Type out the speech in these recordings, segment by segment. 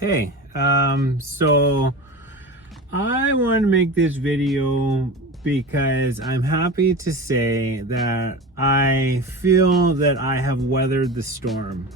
Hey, so I want to make this video because I'm happy to say that I feel that I have weathered the storm.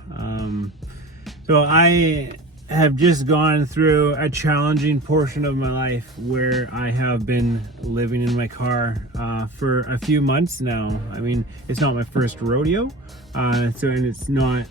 So I have just gone through a challenging portion of my life where I have been living in my car for a few months now. I mean, it's not my first rodeo, and it's not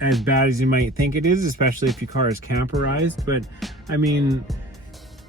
as bad as you might think it is, especially if your car is camperized. But I mean,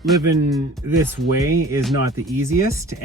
living this way is not the easiest,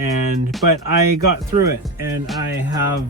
but I got through it, and I have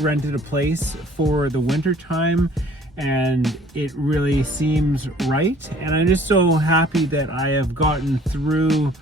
rented a place for the winter time, and it really seems right. And I'm just so happy that I have gotten through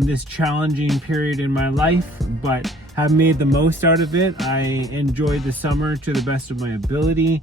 this challenging period in my life, but have made the most out of it. I enjoyed the summer to the best of my ability.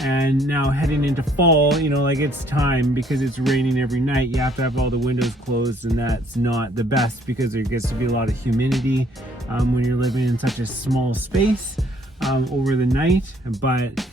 And now heading into fall, it's time, because it's raining every night. You have to have all the windows closed, and that's not the best because there gets to be a lot of humidity when you're living in such a small space over the night. But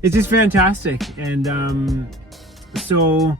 it's just fantastic. And so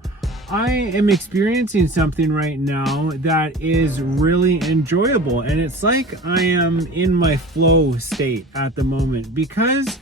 I am experiencing something right now that is really enjoyable. And it's like I am in my flow state at the moment, because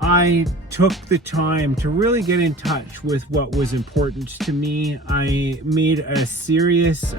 I took the time to really get in touch with what was important to me. I made a serious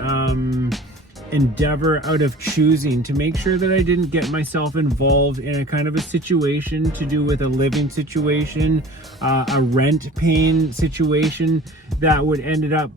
endeavor out of choosing to make sure that I didn't get myself involved in a kind of a situation to do with a living situation, a rent paying situation that would end up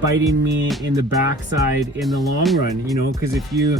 biting me in the backside in the long run. Because if you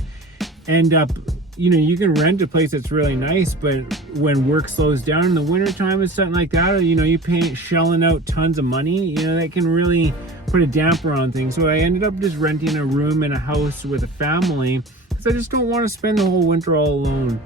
end up, you can rent a place that's really nice, but when work slows down in the wintertime and something like that, or you shelling out tons of money, that can really put a damper on things. So I ended up just renting a room in a house with a family, because I just don't want to spend the whole winter all alone.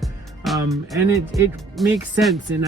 And it makes sense, and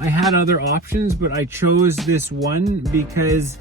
I had other options, but I chose this one because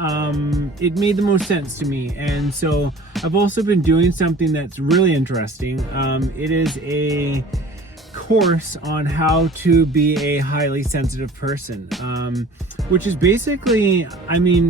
it made the most sense to me. And so I've also been doing something that's really interesting. It is a course on how to be a highly sensitive person, which is basically,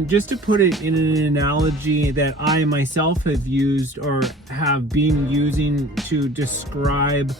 just to put it in an analogy that I myself have used or have been using to describe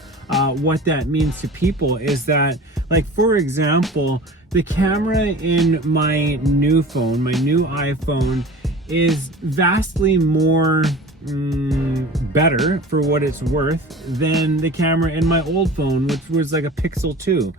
what that means to people, is that, like, for example, the camera in my new phone, my new iPhone, is vastly more better for what it's worth than the camera in my old phone, which was like a Pixel 2.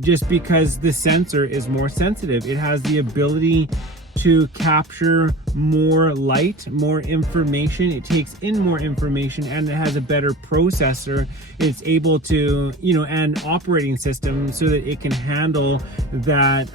Just because the sensor is more sensitive, it has the ability to capture more light, more information. It takes in more information, and it has a better processor. It's able to, and operating system, so that it can handle that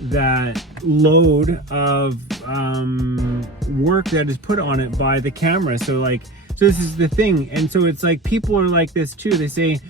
that load of work that is put on it by the camera. So this is the thing. And so it's like, people are like this too. They say,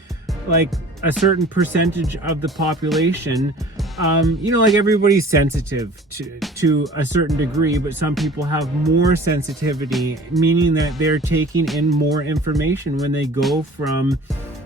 like, a certain percentage of the population, everybody's sensitive to a certain degree, but some people have more sensitivity, meaning that they're taking in more information when they go from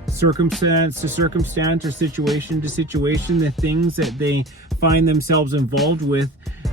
circumstance to circumstance, or situation to situation. The things that they find themselves involved with,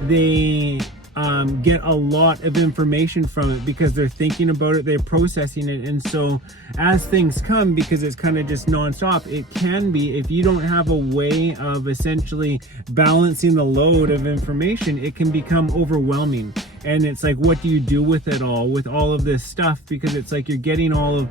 they get a lot of information from it, because they're thinking about it, they're processing it. And so as things come, because it's kind of just nonstop, it can be, if you don't have a way of essentially balancing the load of information, it can become overwhelming. And it's like, what do you do with it all, with all of this stuff? Because it's like you're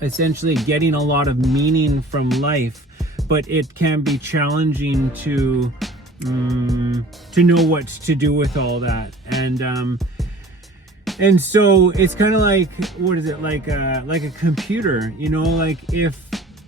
essentially getting a lot of meaning from life, but it can be challenging to know what to do with all that. And so it's kind of like, what is it, like a computer, like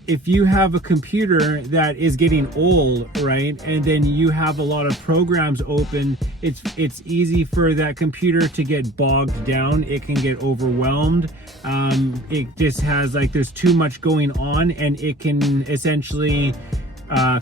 if you have a computer that is getting old, right, and then you have a lot of programs open, it's easy for that computer to get bogged down. It can get overwhelmed. It just has, like, there's too much going on, and it can essentially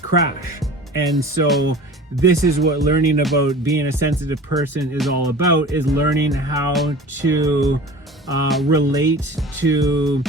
crash. And so this is what learning about being a sensitive person is all about, is learning how to relate to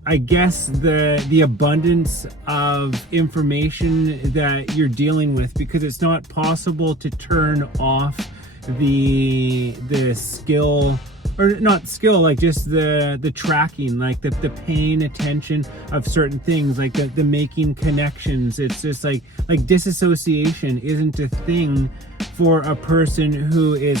I guess the abundance of information that you're dealing with, because it's not possible to turn off the skill, or not skill, like just the tracking, like the paying attention of certain things, like the making connections. It's just like disassociation isn't a thing for a person who is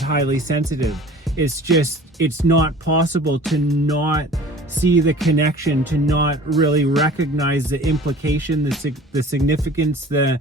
highly sensitive. It's not possible to not see the connection, to not really recognize the implication, the significance, the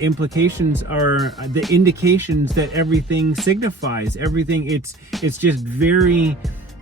implications are the indications that everything signifies. Everything, it's just very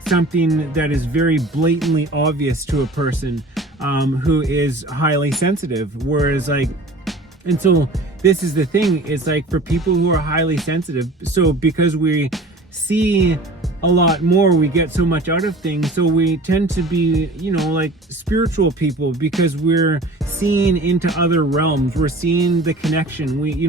something that is very blatantly obvious to a person who is highly sensitive. Whereas and so this is the thing, it's like for people who are highly sensitive, so because we see a lot more, we get so much out of things, so we tend to be, like spiritual people, because we're seeing into other realms, we're seeing the connection. We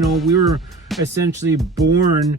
were essentially born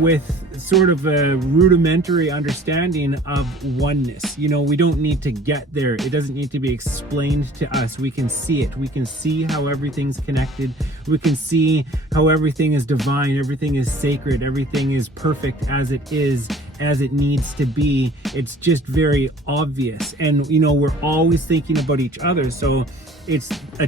with sort of a rudimentary understanding of oneness. We don't need to get there. It doesn't need to be explained to us. We can see it. We can see how everything's connected. We can see how everything is divine, everything is sacred, everything is perfect as it is, as it needs to be. It's just very obvious. And we're always thinking about each other. So it's a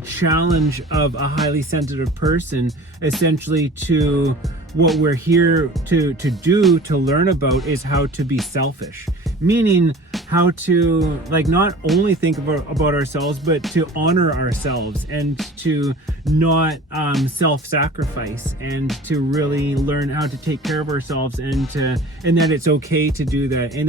challenge of a highly sensitive person, essentially, to what we're here to do, to learn about, is how to be selfish. Meaning how to not only think about ourselves, but to honor ourselves, and to not self-sacrifice, and to really learn how to take care of ourselves, and that it's okay to do that, and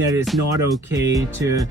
that it's not okay to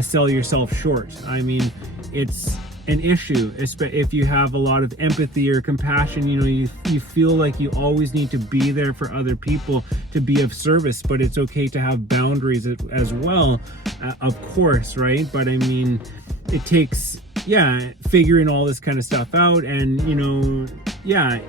sell yourself short. I mean, it's an issue if you have a lot of empathy or compassion. You feel like you always need to be there for other people, to be of service, but it's okay to have boundaries as well, of course, right? But I mean, it takes figuring all this kind of stuff out, and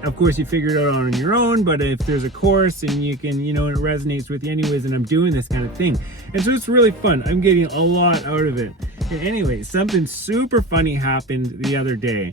of course you figure it out on your own, but if there's a course and you can, it resonates with you anyways, and I'm doing this kind of thing, and so it's really fun. I'm getting a lot out of it. And anyway, something super funny happened the other day.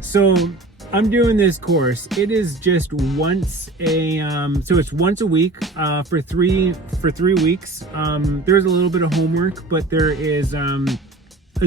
So I'm doing this course. It is just once it's once a week for three weeks. There's a little bit of homework, but there is a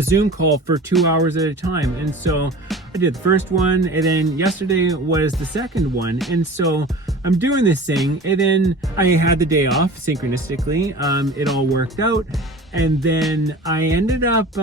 Zoom call for 2 hours at a time. And so I did the first one, and then yesterday was the second one. And so I'm doing this thing, and then I had the day off synchronistically. It all worked out. And then I ended up so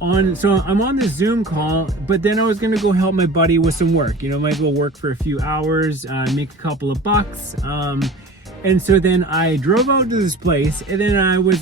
I'm on the Zoom call, but then I was going to go help my buddy with some work. Might go work for a few hours, make a couple of bucks. And so then I drove out to this place, and then I was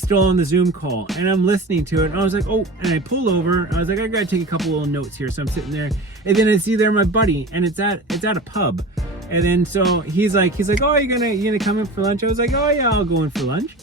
still on the Zoom call, and I'm listening to it, and I was like, oh, and I pulled over, and I was like, I gotta take a couple little notes here. So I'm sitting there, and then I see there my buddy, and it's at a pub. And then so he's like, oh, you gonna come in for lunch? I was like, oh yeah, I'll go in for lunch.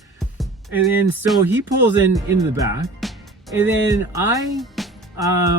And then so he pulls into the back, and then I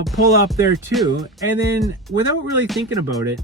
pull up there too, and then without really thinking about it,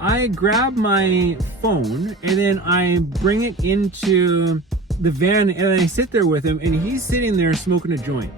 I grab my phone, and then I bring it into the van, and I sit there with him, and he's sitting there smoking a joint.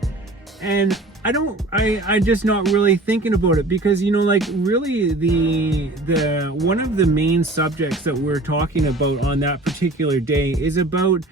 And I just not really thinking about it, because really the one of the main subjects that we're talking about on that particular day is about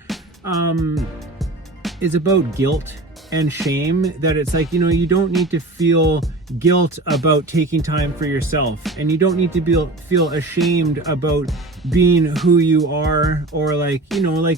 guilt and shame. That it's you don't need to feel guilt about taking time for yourself, and you don't need to feel ashamed about being who you are, or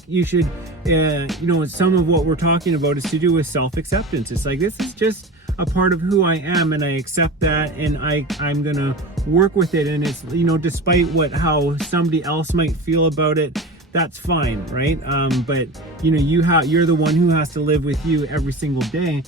you should some of what we're talking about is to do with self-acceptance. It's this is just a part of who I am, and I accept that, and I'm gonna work with it, and it's despite how somebody else might feel about it, that's fine, right? But you're the one who has to live with you every single day.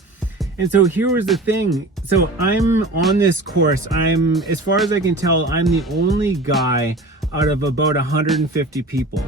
And so here was the thing. So I'm on this course. As far as I can tell, I'm the only guy out of about 150 people.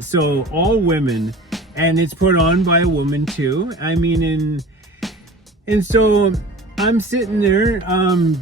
So all women, and it's put on by a woman too. I mean, and so I'm sitting there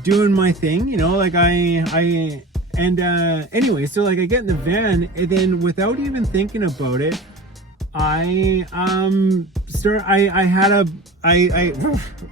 doing my thing, anyway, so I get in the van, and then without even thinking about it, I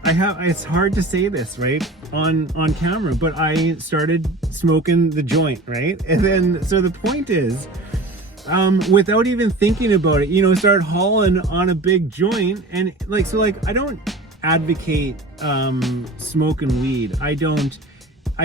have, it's hard to say this right on camera, but I started smoking the joint, right? And then so the point is, without even thinking about it, start hauling on a big joint. And like, so like, I don't advocate smoking weed. I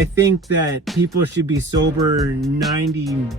think that people should be sober 90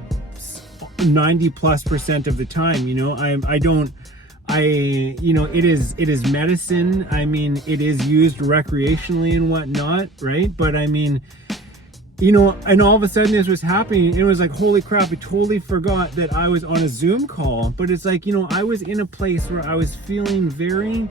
plus % of the time. It is medicine. I mean, it is used recreationally and whatnot, right? But I mean, and all of a sudden this was happening. It was like, holy crap, I totally forgot that I was on a Zoom call. But it's like, I was in a place where I was feeling very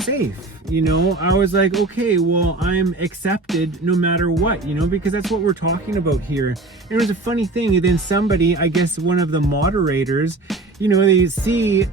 safe. I was like, okay, well, I'm accepted no matter what, because that's what we're talking about here. And it was a funny thing. And then somebody, I guess one of the moderators, they see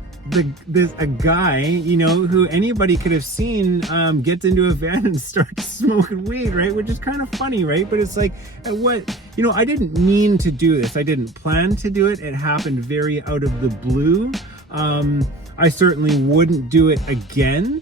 a guy, who anybody could have seen, gets into a van and starts smoking weed, right? Which is kind of funny, right? But it's like, I didn't mean to do this. I didn't plan to do it. It happened very out of the blue. I certainly wouldn't do it again.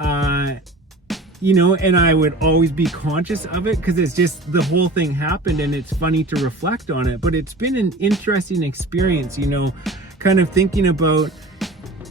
And I would always be conscious of it because it's just the whole thing happened and it's funny to reflect on it. But it's been an interesting experience, kind of thinking about,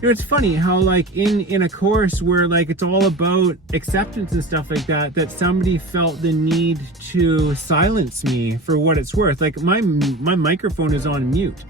it's funny how like in a course where like it's all about acceptance and stuff like that somebody felt the need to silence me for what it's worth. Like my microphone is on mute,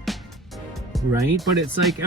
right? But it's like,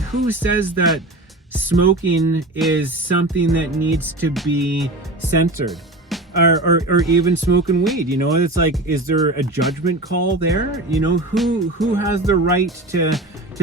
who says that smoking is something that needs to be censored, or even smoking weed? It's like, is there a judgment call there? Who has the right to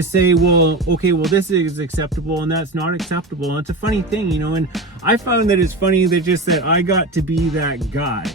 say, well, okay, well, this is acceptable and that's not acceptable? And it's a funny thing, and I found that it's funny that I got to be that guy,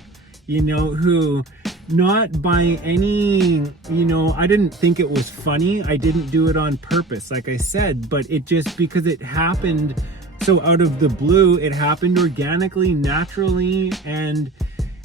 who, not by any, I didn't think it was funny. I didn't do it on purpose, like I said, but it just, because it happened so out of the blue, it happened organically, naturally, and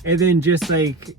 then just like,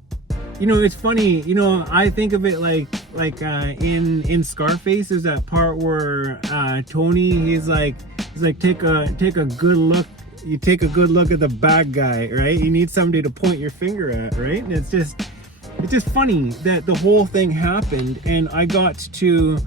it's funny, I think of it like in Scarface, there's that part where Tony, he's like take a good look. You take a good look at the bad guy, right? You need somebody to point your finger at, right? And it's just funny that the whole thing happened, and I got to,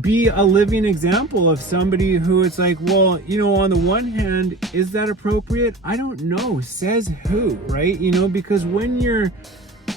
be a living example of somebody who it's like, well, on the one hand, is that appropriate? I don't know. Says who, right? Because when you're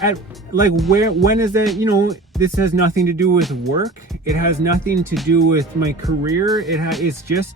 at like, when is that, this has nothing to do with work. It has nothing to do with my career. It's just,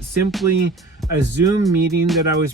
simply a Zoom meeting that I was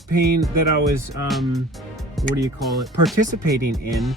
participating in.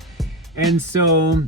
And so,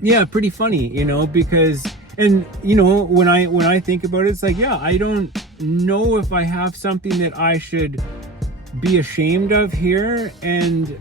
yeah, pretty funny, because, and when I think about it, it's like, yeah, I don't know if I have something that I should be ashamed of here, and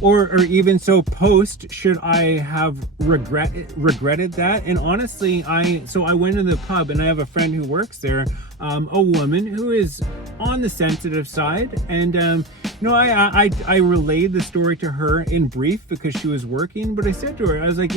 or even so post, should I have regretted that? And honestly, I went to the pub, and I have a friend who works there, a woman who is on the sensitive side, and I relayed the story to her in brief because she was working, but I said to her, I was like,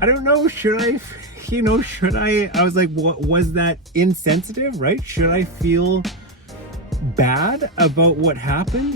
I don't know, should I, I was like, what was that insensitive, right? Should I feel bad about what happened,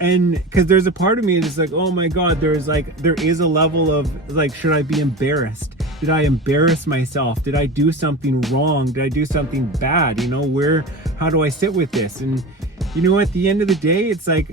and because there's a part of me that's like, oh my god, there is a level of like, should I be embarrassed? Did I embarrass myself? Did I do something wrong? Did I do something bad? How do I sit with this? And at the end of the day, it's like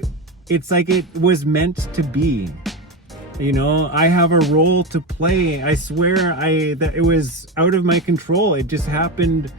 it was meant to be. I have a role to play. I swear that it was out of my control. It just happened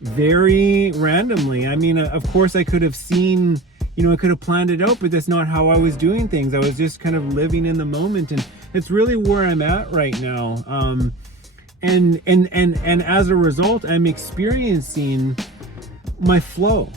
very randomly. I mean, of course I could have seen, I could have planned it out, but that's not how I was doing things. I was just kind of living in the moment, and it's really where I'm at right now. And as a result, I'm experiencing my flow,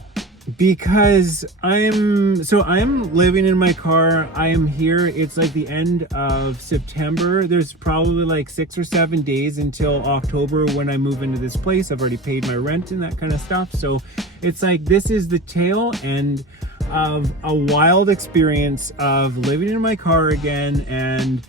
because I'm living in my car. I am here. It's like the end of September. There's probably like 6 or 7 days until October when I move into this place. I've already paid my rent and that kind of stuff. So it's like, this is the tail end of a wild experience of living in my car again, and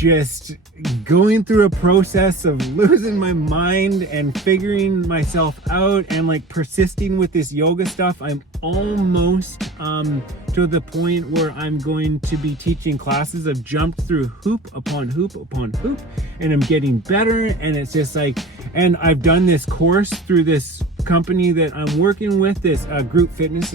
just going through a process of losing my mind and figuring myself out and like persisting with this yoga stuff. I'm almost to the point where I'm going to be teaching classes. I've jumped through hoop upon hoop upon hoop, and I'm getting better. And it's just like, and I've done this course through this company that I'm working with, this group fitness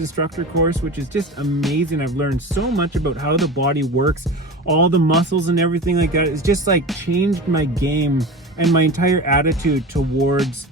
instructor course, which is just amazing. I've learned so much about how the body works, all the muscles and everything like that. It's just like changed my game and my entire attitude towards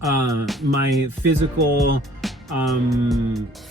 my physical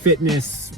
fitness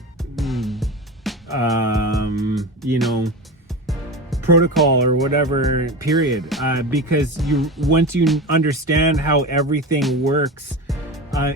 protocol or whatever, period. Because once you understand how everything works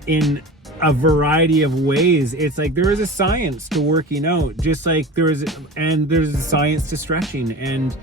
in a variety of ways, it's like there is a science to working out, just like there's a science to stretching and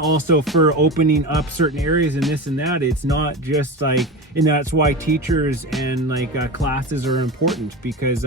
also for opening up certain areas and this and that. It's not just like, and that's why teachers and like classes are important, because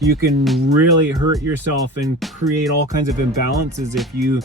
you can really hurt yourself and create all kinds of imbalances if you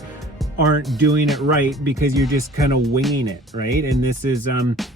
aren't doing it right, because you're just kind of winging it, right? And this is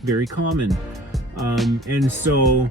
very common. And so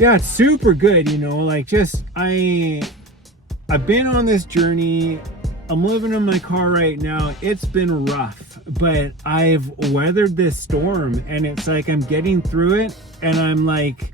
yeah, it's super good, like just I've been on this journey. I'm living in my car right now. It's been rough, but I've weathered this storm, and it's like I'm getting through it, and I'm like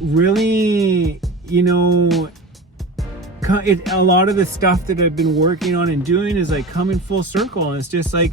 really, a lot of the stuff that I've been working on and doing is like coming full circle. And it's just like,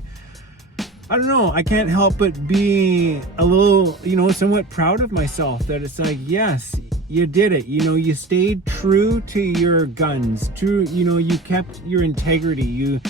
I don't know, I can't help but be a little, somewhat proud of myself, that it's like, yes, you did it. You stayed true to your guns, you kept your integrity. You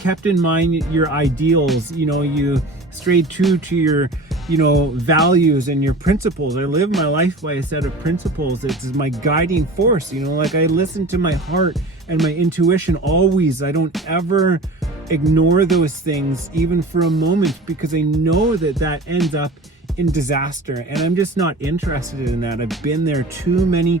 kept in mind your ideals. You strayed true to your, values and your principles. I live my life by a set of principles. It's my guiding force. Like I listen to my heart and my intuition always. I don't ever ignore those things even for a moment, because I know that ends up in disaster, and I'm just not interested in that. I've been there too many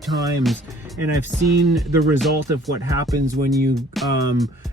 times, and I've seen the result of what happens when you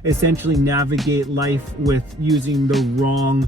essentially navigate life with using the wrong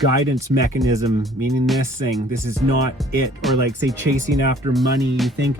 guidance mechanism, meaning this is not it. Or like, say, chasing after money. You think,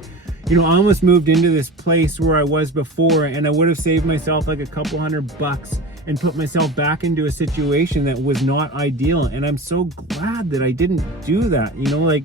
I almost moved into this place where I was before, and I would have saved myself like a couple $100 and put myself back into a situation that was not ideal. And I'm so glad that I didn't do that. Like,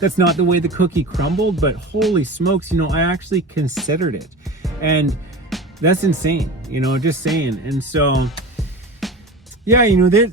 that's not the way the cookie crumbled, but holy smokes, I actually considered it. And that's insane, just saying. And so, yeah,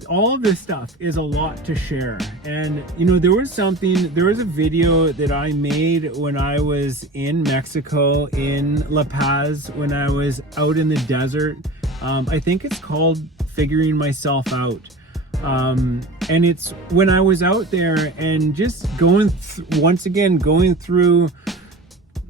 all of this stuff is a lot to share. And, there was a video that I made when I was in Mexico, in La Paz, when I was out in the desert. I think it's called Figuring Myself Out. And it's when I was out there and just going through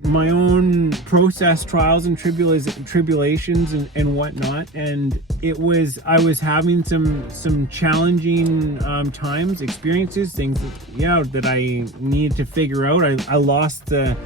my own process, trials and tribulations and whatnot. And I was having some challenging times, experiences, things that I needed to figure out. I lost the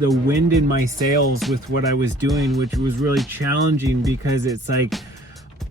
wind in my sails with what I was doing, which was really challenging, because it's like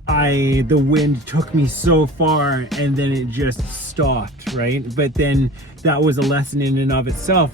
the wind took me so far and then it just stopped, right? But then that was a lesson in and of itself,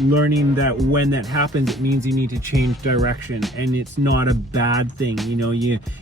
learning that when that happens, it means you need to change direction, and it's not a bad thing.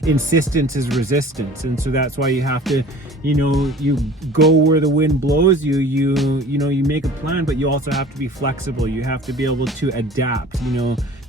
Insistence is resistance, and so that's why you have to, you go where the wind blows you. You make a plan, but you also have to be flexible. You have to be able to adapt,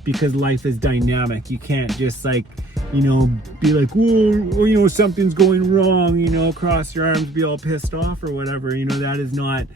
because life is dynamic. You can't just like, be like, whoa, something's going wrong, cross your arms, be all pissed off or whatever. That is not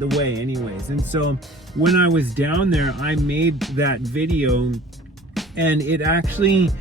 the way anyways. And so when I was down there, I made that video, and it actually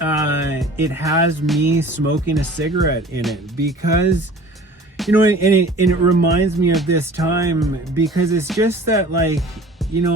it has me smoking a cigarette in it, because and it reminds me of this time, because it's just that, like,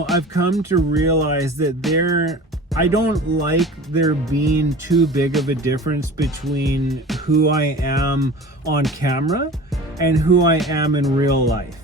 I've come to realize that I don't like there being too big of a difference between who I am on camera and who I am in real life.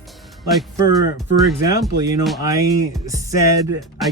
Like, for example, I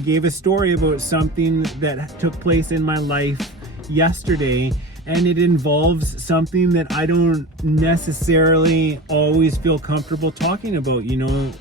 gave a story about something that took place in my life yesterday, and it involves something that I don't necessarily always feel comfortable talking about, you know,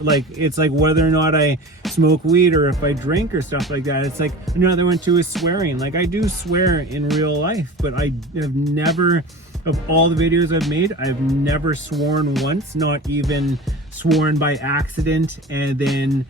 like it's like whether or not I smoke weed or if I drink or stuff like that. It's like another one too is swearing. Like I do swear in real life, but I have never, of all the videos I've made, I've never sworn once, not even sworn by accident and then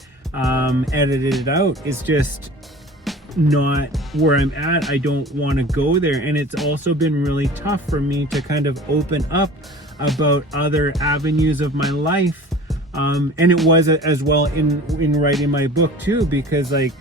edited it out. It's just not where I'm at. I don't want to go there, and it's also been really tough for me to kind of open up about other avenues of my life, and it was as well in writing my book too, because like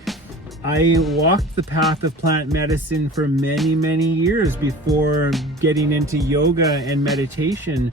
I walked the path of plant medicine for many years before getting into yoga and meditation,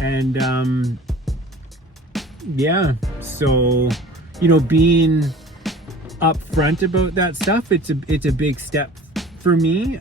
and yeah, so you know, being upfront about that stuff, it's a big step for me.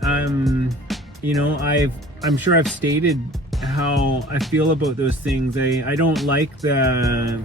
You know, I'm sure I've stated how I feel about those things. I don't like the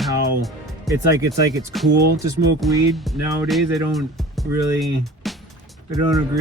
how it's cool to smoke weed nowadays. I don't agree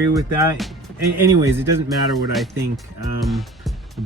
with that. Anyways, it doesn't matter what I think,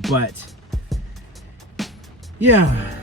but yeah,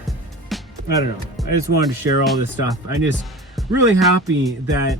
I don't know. I just wanted to share all this stuff. I'm just really happy that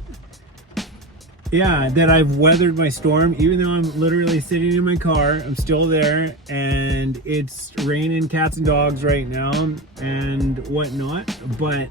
I've weathered my storm, even though I'm literally sitting in my car. I'm still there, and it's raining cats and dogs right now and whatnot, but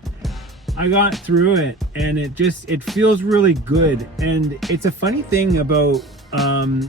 I got through it, and it feels really good. And it's a funny thing about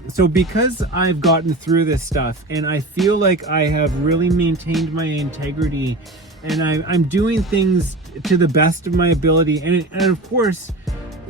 so because I've gotten through this stuff and I feel like I have really maintained my integrity, and I'm doing things to the best of my ability, and of course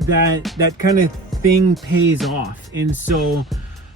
that kind of thing pays off. And so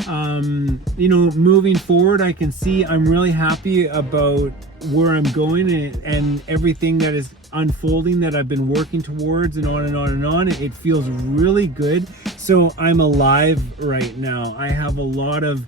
you know, moving forward, I can see I'm really happy about where I'm going and everything that is unfolding that I've been working towards, and on and on and on. It feels really good. So I'm alive right now. I have a lot of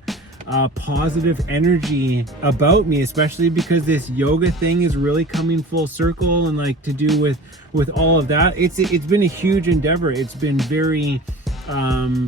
positive energy about me, especially because this yoga thing is really coming full circle, and like to do with all of that. It's been a huge endeavor. It's been very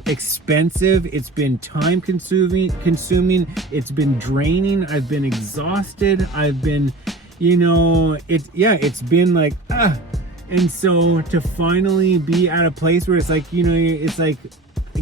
expensive. It's been time consuming. It's been draining. I've been exhausted. I've been, you know, it's been like, and so to finally be at a place where it's like, you know, it's like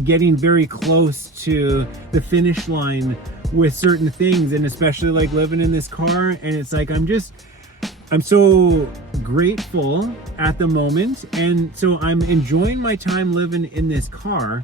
getting very close to the finish line with certain things, and especially like living in this car, and it's like I'm so grateful at the moment, and so I'm enjoying my time living in this car.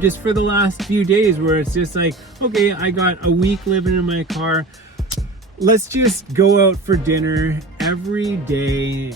Just for the last few days, where it's just like, okay, I got a week living in my car. Let's just go out for dinner every day,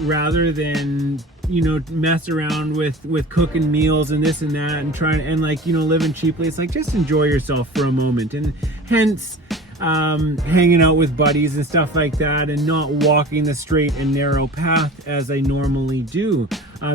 rather than, you know, mess around with cooking meals and this and that and trying and like, you know, living cheaply. It's like, just enjoy yourself for a moment, and hence hanging out with buddies and stuff like that, and not walking the straight and narrow path as I normally do,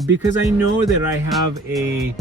because I know that I have a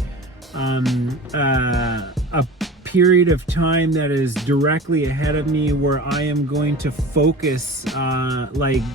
period of time that is directly ahead of me where I am going to focus,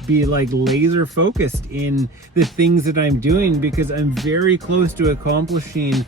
be laser focused in the things that I'm doing, because I'm very close to accomplishing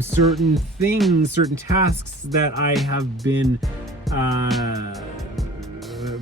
certain things, certain tasks that I have been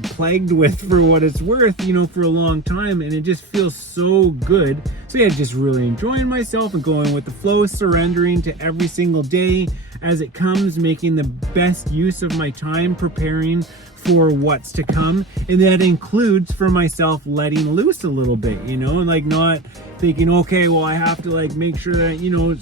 plagued with, for what it's worth, you know, for a long time, and it just feels so good. So yeah, just really enjoying myself and going with the flow, surrendering to every single day as it comes, making the best use of my time, preparing for what's to come. And that includes, for myself, letting loose a little bit, you know, and like not thinking, okay, well, I have to like make sure that, you know,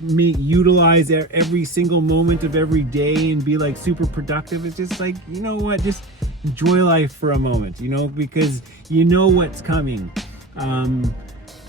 utilize every single moment of every day and be like super productive. It's just like, you know what, just enjoy life for a moment, you know, because you know what's coming.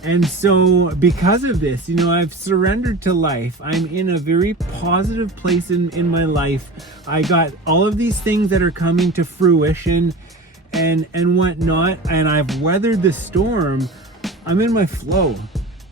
And so because of this, you know, I've surrendered to life. I'm in a very positive place in my life. I got all of these things that are coming to fruition and whatnot, and I've weathered the storm. I'm in my flow,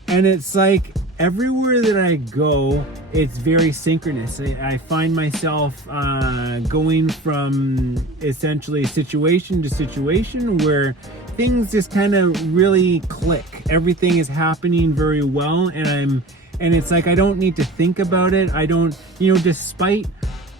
and it's like everywhere that I go, it's very synchronous. I find myself going from essentially situation to situation where things just kind of really click. Everything is happening very well, and I'm And it's like, I don't need to think about it. I don't, despite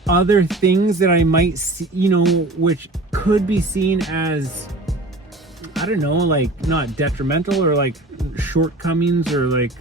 other things that I might see, which could be seen as, I don't know, like not detrimental or like shortcomings or like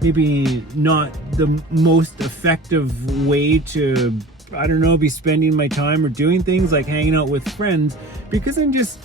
maybe not the most effective way to, I don't know, be spending my time or doing things like hanging out with friends, because I'm just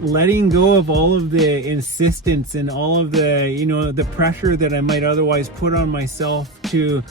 letting go of all of the insistence and all of the, the pressure that I might otherwise put on myself to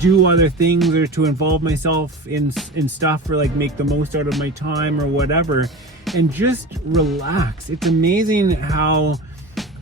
do other things or to involve myself in stuff or like make the most out of my time or whatever, and just relax. It's amazing how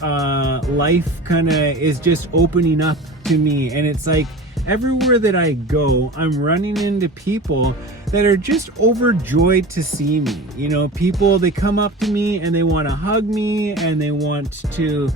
life kind of is just opening up to me. And it's like everywhere that I go, I'm running into people that are just overjoyed to see me. People, they come up to me and they want to hug me and they want to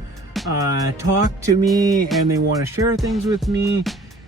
talk to me and they want to share things with me.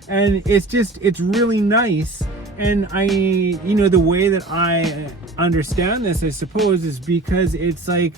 And it's really nice. And the way that I understand this, I suppose, is because it's like,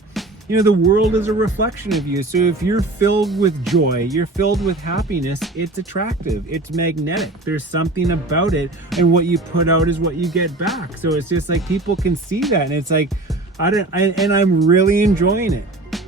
the world is a reflection of you. So if you're filled with joy, you're filled with happiness, it's attractive, it's magnetic. There's something about it, and what you put out is what you get back. So it's just like people can see that, and it's like, and I'm really enjoying it.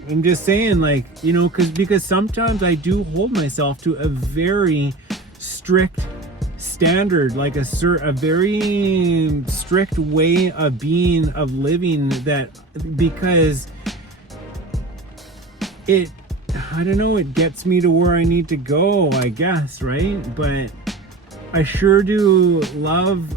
I'm just saying, like, because sometimes I do hold myself to a very strict standard, like a very strict way of being, of living, that because it gets me to where I need to go, I guess, right? But I sure do love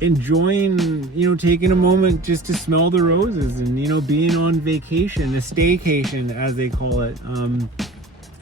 enjoying, taking a moment just to smell the roses and, being on vacation, a staycation as they call it,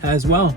as well.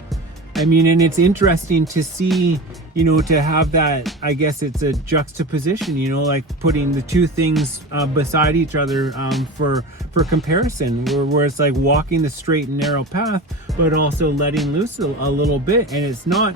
I mean, and it's interesting to see, to have that, I guess it's a juxtaposition, like putting the two things beside each other for comparison, where it's like walking the straight and narrow path, but also letting loose a little bit. And it's not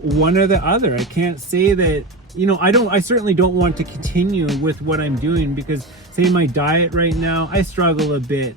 one or the other. I can't say that, I certainly don't want to continue with what I'm doing, because say my diet right now, I struggle a bit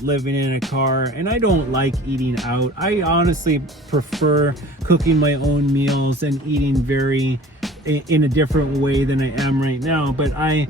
living in a car, and I don't like eating out. I honestly prefer cooking my own meals and eating in a different way than I am right now, but I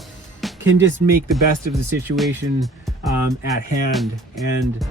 can just make the best of the situation at hand. And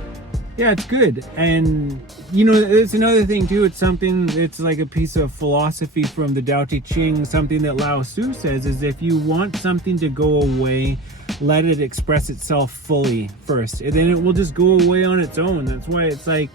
yeah, it's good. And it's another thing too, it's like a piece of philosophy from the Tao Te Ching, something that Lao Tzu says is, if you want something to go away, let it express itself fully first, and then it will just go away on its own. That's why it's like,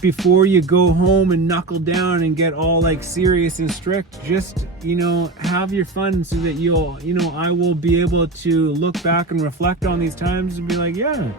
before you go home and knuckle down and get all like serious and strict, just have your fun, so that I will be able to look back and reflect on these times and be like, yeah,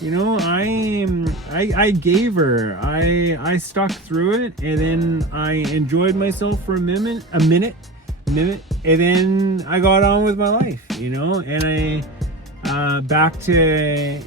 I gave her, I stuck through it, and then I enjoyed myself for a minute, and then I got on with my life, and I back to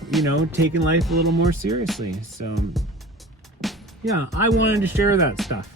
taking life a little more seriously. So yeah, I wanted to share that stuff.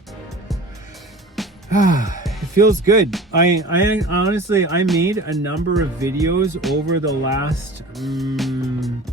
It feels good. I honestly, I made a number of videos over the last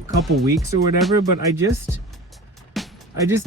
couple weeks or whatever, but I just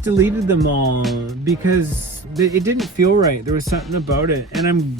deleted them all because it didn't feel right. There was something about it, and I'm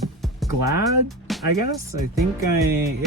glad, I guess. I think I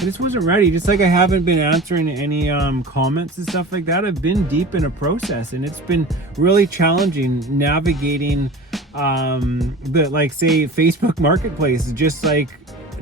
just wasn't ready. Just like I haven't been answering any comments and stuff like that. I've been deep in a process, and it's been really challenging navigating the, like, say, Facebook Marketplace, just like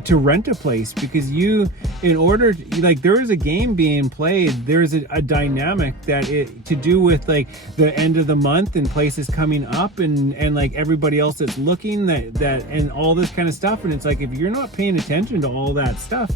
to rent a place, because in order to, like, there is a game being played, there's a dynamic that to do with like the end of the month and places coming up and like everybody else that's looking that and all this kind of stuff. And it's like, if you're not paying attention to all that stuff,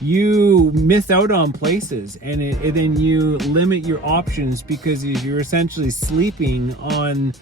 you miss out on places, and then you limit your options, because you're essentially sleeping on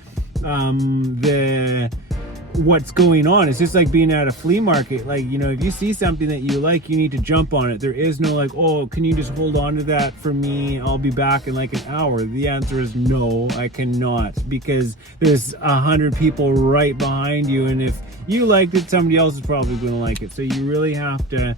what's going on. It's just like being at a flea market. Like, if you see something that you like, you need to jump on it. There is no like, oh, can you just hold on to that for me? I'll be back in like an hour. The answer is no, I cannot, because there's 100 people right behind you, and if you liked it, somebody else is probably going to like it. So you really have to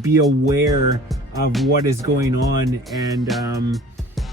be aware of what is going on, and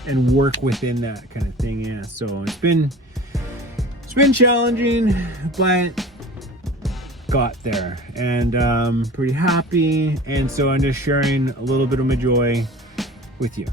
and work within that kind of thing. Yeah, so it's been challenging, but got there, and pretty happy. And so I'm just sharing a little bit of my joy with you.